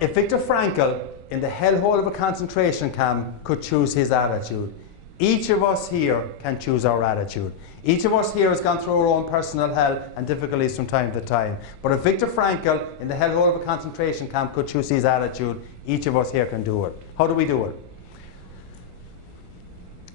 If Viktor Frankl, in the hellhole of a concentration camp, could choose his attitude, each of us here can choose our attitude. Each of us here has gone through our own personal hell and difficulties from time to time. But if Viktor Frankl, in the hellhole of a concentration camp, could choose his attitude, each of us here can do it. How do we do it?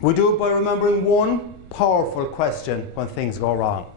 We do it by remembering one powerful question when things go wrong.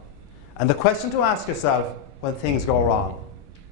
And the question to ask yourself when things go wrong,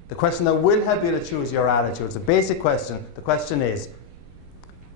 the question that will help you to choose your attitude, it's a basic question. The question is,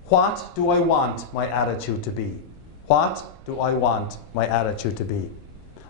what do I want my attitude to be? What do I want my attitude to be?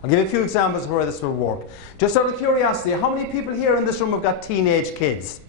I'll give you a few examples of where this will work. Just out of curiosity, how many people here in this room have got teenage kids?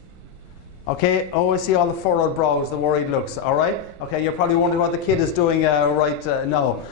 Okay, oh, I see all the furrowed brows, the worried looks, all right? Okay, you're probably wondering what the kid is doing right now.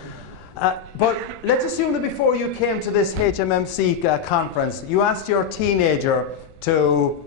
But let's assume that before you came to this HMMC conference, you asked your teenager to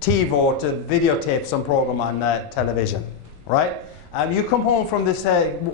TiVo, to videotape some program on television, right? You come home from this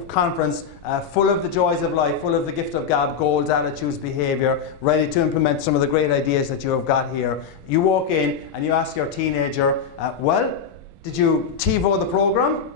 conference full of the joys of life, full of the gift of gab, goals, attitudes, behaviour, ready to implement some of the great ideas that you have got here. You walk in and you ask your teenager, well, did you TiVo the program?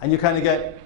And you kind of get...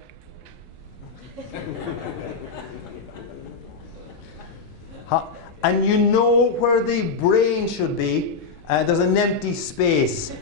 and you know where the brain should be. There's an empty space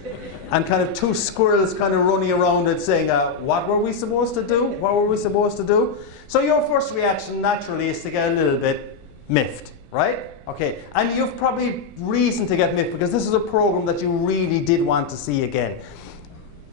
and kind of two squirrels kind of running around it saying, what were we supposed to do? What were we supposed to do? So your first reaction naturally is to get a little bit miffed, right? Okay, and you've probably reason to get miffed because this is a program that you really did want to see again.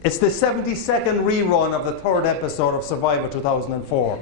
It's the 72nd rerun of the 3rd episode of Survivor 2004.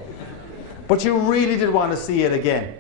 But you really did want to see it again.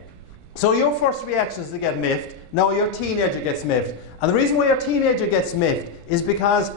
So your first reaction is to get miffed. Now your teenager gets miffed. And the reason why your teenager gets miffed is because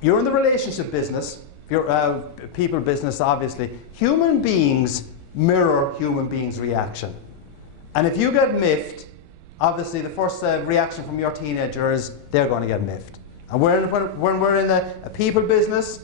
you're in the relationship business, you're people business obviously. Human beings mirror human beings' reaction. And if you get miffed, obviously the first reaction from your teenager is they're going to get miffed. And when we're in a people business,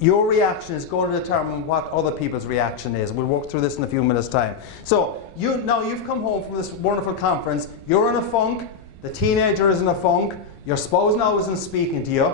your reaction is going to determine what other people's reaction is. We'll walk through this in a few minutes' time. So now you've come home from this wonderful conference. You're in a funk. The teenager is in a funk. Your spouse now isn't speaking to you.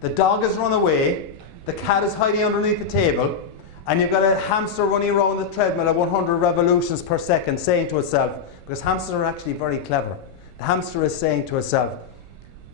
The dog has run away. The cat is hiding underneath the table. And you've got a hamster running around the treadmill at 100 revolutions per second saying to itself, because hamsters are actually very clever. The hamster is saying to itself,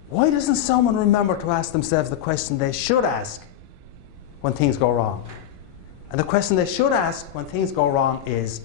why doesn't someone remember to ask themselves the question they should ask when things go wrong? And the question they should ask when things go wrong is,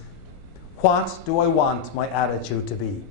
what do I want my attitude to be?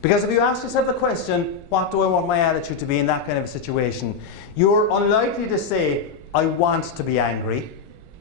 Because if you ask yourself the question, what do I want my attitude to be in that kind of a situation, you're unlikely to say, I want to be angry,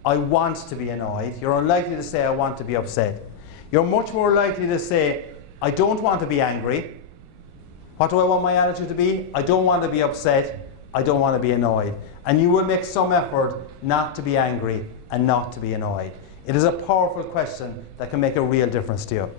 I want to be annoyed. You're unlikely to say, I want to be upset. You're much more likely to say, I don't want to be angry. What do I want my attitude to be? I don't want to be upset. I don't want to be annoyed. And you will make some effort not to be angry and not to be annoyed. It is a powerful question that can make a real difference to you.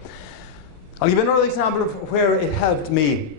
I'll give you another example of where it helped me.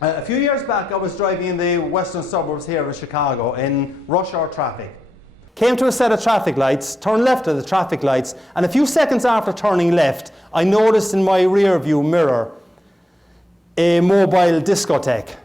A few years back, I was driving in the western suburbs here in Chicago in rush hour traffic. Came to a set of traffic lights, turned left at the traffic lights, and a few seconds after turning left, I noticed in my rear view mirror a mobile discotheque.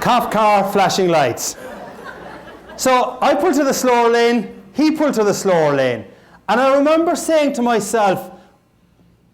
Cop car, flashing lights. So I pulled to the slower lane, he pulled to the slower lane. And I remember saying to myself,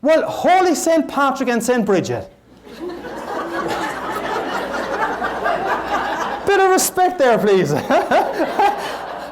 well, holy St. Patrick and St. Bridget. Bit of respect there, please.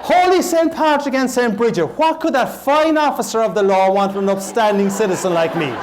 Holy St. Patrick and St. Bridget, what could that fine officer of the law want from an upstanding citizen like me?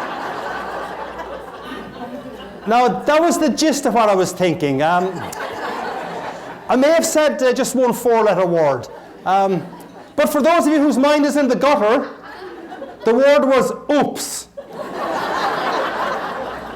Now, that was the gist of what I was thinking. I may have said just one 4-letter word. But for those of you whose mind is in the gutter, the word was oops.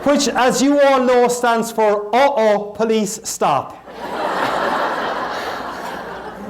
Which, as you all know, stands for uh-oh, police, stop.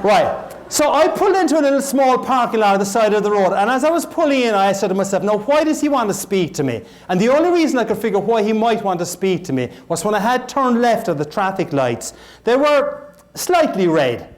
Right. So I pulled into a little small parking lot at the side of the road, and as I was pulling in, I said to myself, now why does he want to speak to me? And the only reason I could figure why he might want to speak to me was when I had turned left at the traffic lights. They were slightly red.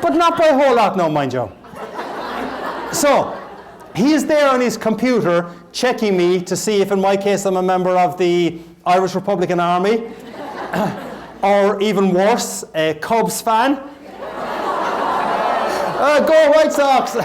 But not by a whole lot now, mind you. So, he's there on his computer checking me to see if in my case I'm a member of the Irish Republican Army, or even worse, a Cubs fan. Go White Sox!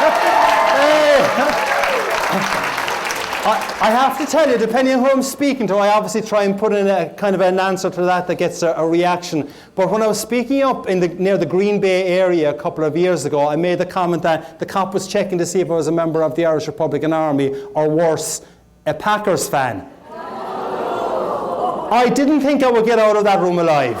I have to tell you, depending on who I'm speaking to, I obviously try and put in a kind of an answer to that gets a reaction. But when I was speaking up near the Green Bay area a couple of years ago, I made the comment that the cop was checking to see if I was a member of the Irish Republican Army, or worse, a Packers fan. I didn't think I would get out of that room alive.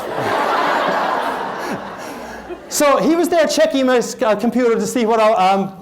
So he was there checking my computer to see what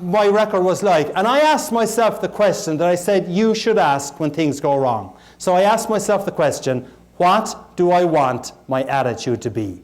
my record was like. And I asked myself the question that I said you should ask when things go wrong. So I asked myself the question, what do I want my attitude to be?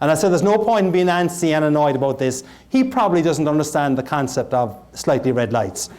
And I said there's no point in being antsy and annoyed about this. He probably doesn't understand the concept of slightly red lights.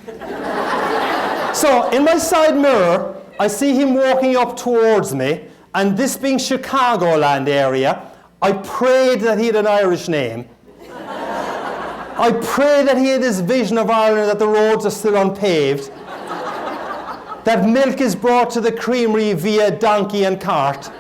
So in my side mirror, I see him walking up towards me. And this being Chicagoland area, I prayed that he had an Irish name. I prayed that he had this vision of Ireland, that the roads are still unpaved, that milk is brought to the creamery via donkey and cart,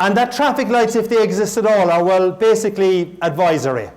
and that traffic lights, if they exist at all, are, well, basically advisory.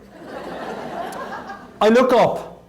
I look up.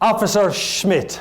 Officer Schmidt,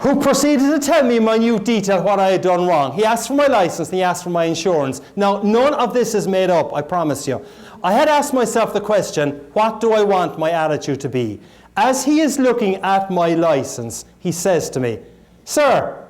who proceeded to tell me in minute detail what I had done wrong. He asked for my license and he asked for my insurance. Now, none of this is made up, I promise you. I had asked myself the question, what do I want my attitude to be? As he is looking at my license, he says to me, "Sir,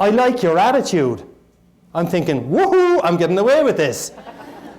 I like your attitude." I'm thinking, woohoo, I'm getting away with this.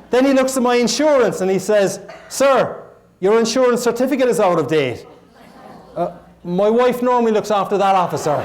Then he looks at my insurance and he says, "Sir, your insurance certificate is out of date." My wife normally looks after that, officer.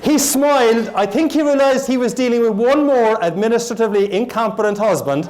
He smiled. I think he realized he was dealing with one more administratively incompetent husband.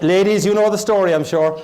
Ladies, you know the story, I'm sure.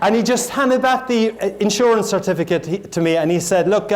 And he just handed back the insurance certificate to me and he said, "Look,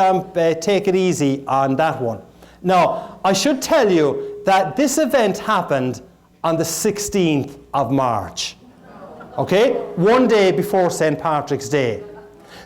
take it easy on that one." Now, I should tell you that this event happened on the 16th of March. Okay? One day before St. Patrick's Day.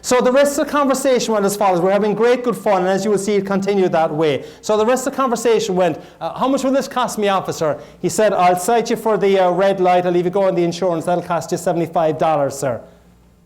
So the rest of the conversation went as follows. We're having great good fun, and as you will see, it continued that way. So the rest of the conversation went, "How much will this cost me, officer?" He said, "I'll cite you for the red light. I'll leave you go on the insurance. That'll cost you $75, sir."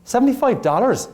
$75?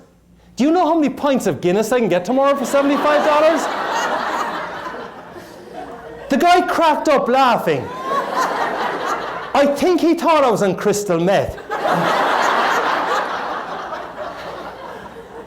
Do you know how many pints of Guinness I can get tomorrow for $75? The guy cracked up laughing. I think he thought I was on crystal meth.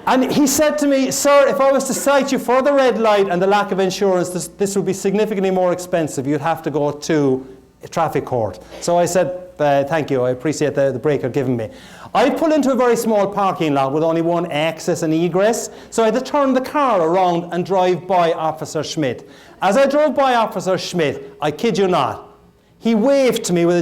And he said to me, "Sir, if I was to cite you for the red light and the lack of insurance, this would be significantly more expensive. You'd have to go to a traffic court." So I said, "Thank you, I appreciate the break you're giving me." I pull into a very small parking lot with only one access and egress, so I had to turn the car around and drive by Officer Schmidt. As I drove by Officer Schmidt, I kid you not, he waved to me with a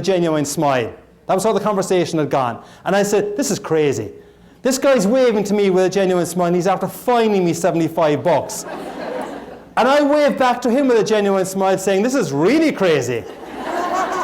genuine smile. That was how the conversation had gone. And I said, "This is crazy. This guy's waving to me with a genuine smile and he's after fining me $75. And I waved back to him with a genuine smile saying, "This is really crazy."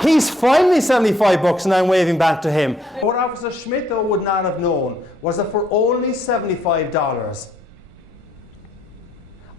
He's fined me $75 and I'm waving back to him. What Officer Schmidt, though, would not have known was that for only $75,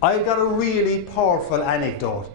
I got a really powerful anecdote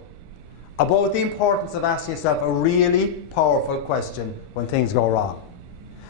about the importance of asking yourself a really powerful question when things go wrong.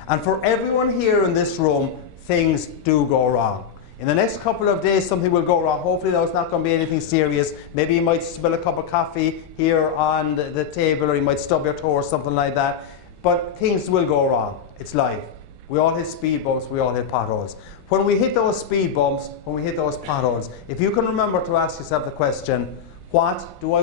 And for everyone here in this room, things do go wrong. In the next couple of days, something will go wrong. Hopefully, though, it's not going to be anything serious. Maybe you might spill a cup of coffee here on the table, or you might stub your toe or something like that. But things will go wrong. It's life. We all hit speed bumps. We all hit potholes. When we hit those speed bumps, when we hit those potholes, if you can remember to ask yourself the question, what do I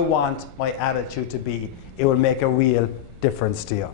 want my attitude to be? It will make a real difference to you.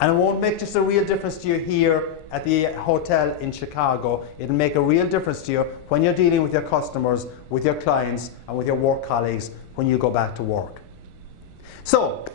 And it won't make just a real difference to you here at the hotel in Chicago. It'll make a real difference to you when you're dealing with your customers, with your clients, and with your work colleagues when you go back to work. So,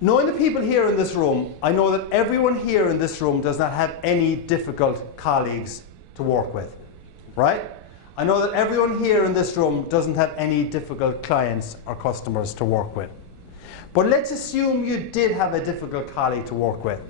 knowing the people here in this room, I know that everyone here in this room does not have any difficult colleagues to work with, right? I know that everyone here in this room doesn't have any difficult clients or customers to work with. But let's assume you did have a difficult colleague to work with.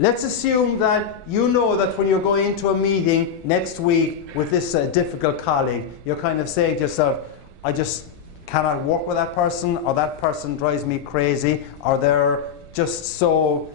Let's assume that you know that when you're going into a meeting next week with this difficult colleague, you're kind of saying to yourself, I just cannot work with that person, or that person drives me crazy, or they're just so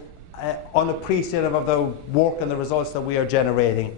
unappreciative of the work and the results that we are generating.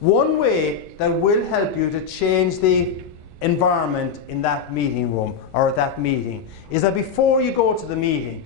One way that will help you to change the environment in that meeting room or at that meeting is that before you go to the meeting,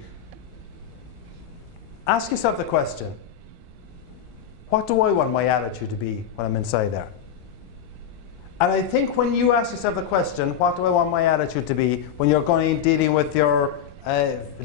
ask yourself the question, what do I want my attitude to be when I'm inside there? And I think when you ask yourself the question, what do I want my attitude to be, when you're going in dealing with your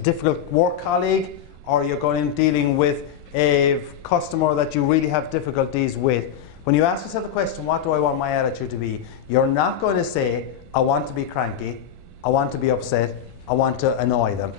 difficult work colleague, or you're going in dealing with a customer that you really have difficulties with, when you ask yourself the question, what do I want my attitude to be, you're not going to say, I want to be cranky, I want to be upset, I want to annoy them.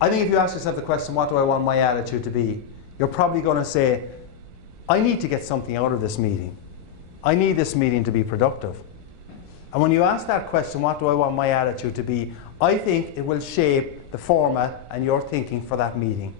I think if you ask yourself the question, what do I want my attitude to be, you're probably going to say, I need to get something out of this meeting. I need this meeting to be productive. And when you ask that question, what do I want my attitude to be, I think it will shape the format and your thinking for that meeting.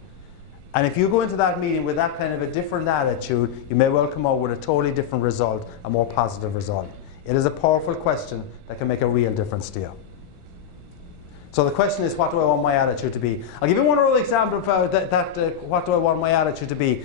And if you go into that meeting with that kind of a different attitude, you may well come out with a totally different result, a more positive result. It is a powerful question that can make a real difference to you. So the question is, what do I want my attitude to be? I'll give you one other example of what do I want my attitude to be.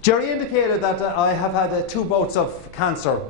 Jerry indicated that I have had 2 bouts of cancer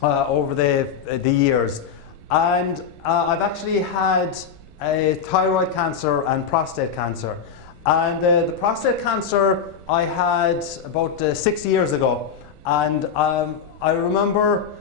over the years. And I've actually had thyroid cancer and prostate cancer. And the prostate cancer I had about 6 years ago. And I remember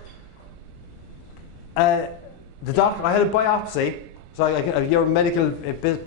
the doctor, I had a biopsy. So you're medical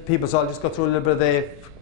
people, so I'll just go through a little bit of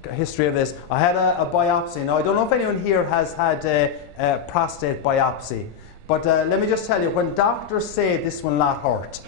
the history of this. I had a biopsy. Now, I don't know if anyone here has had a prostate biopsy, but let me just tell you, when doctors say this will not hurt,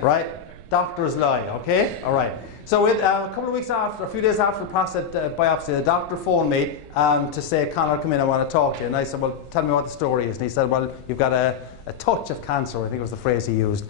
right? Doctors lie, okay? All right. So a couple of weeks after, a few days after the prostate biopsy, the doctor phoned me to say, Conor, come in, I want to talk to you. And I said, well, tell me what the story is. And he said, well, you've got a touch of cancer, I think was the phrase he used.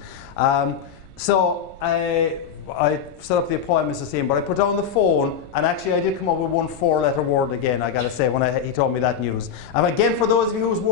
So I set up the appointments to see him, but I put down the phone, and actually I did come up with one 4-letter word again, I got to say, when he told me that news. And again, for those of you whose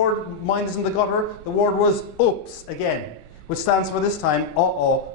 mind is in the gutter, the word was oops again, which stands for this time,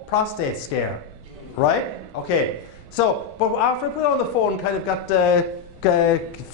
prostate scare, right? Okay, so, but after I put on the phone, kind of got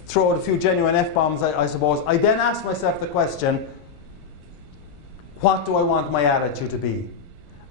throw out a few genuine F-bombs, I suppose, I then asked myself the question, what do I want my attitude to be?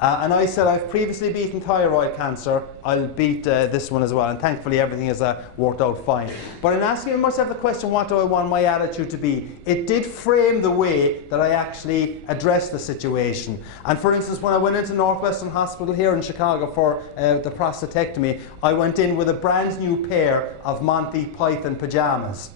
And I said, I've previously beaten thyroid cancer, I'll beat this one as well, and thankfully everything has worked out fine. But in asking myself the question, what do I want my attitude to be, it did frame the way that I actually addressed the situation. And for instance, when I went into Northwestern Hospital here in Chicago for the prostatectomy, I went in with a brand new pair of Monty Python pajamas,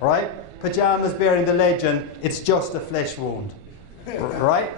right? Pajamas bearing the legend, it's just a flesh wound, right?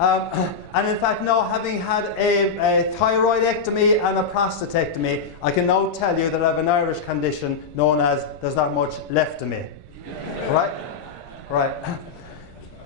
And in fact, now having had a thyroidectomy and a prostatectomy, I can now tell you that I have an Irish condition known as there's not much left of me. Right? Right.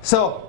So,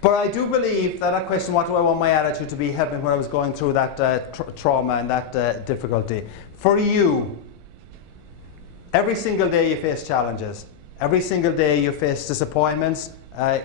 but I do believe that question, what do I want my attitude to be, helped me when I was going through that trauma and that difficulty. For you, every single day you face challenges. Every single day you face disappointments,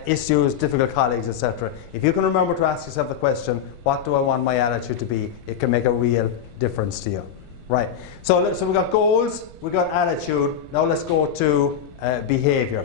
issues, difficult colleagues, etc. If you can remember to ask yourself the question, what do I want my attitude to be? It can make a real difference to you. Right. So we've got goals, we've got attitude. Now let's go to behavior.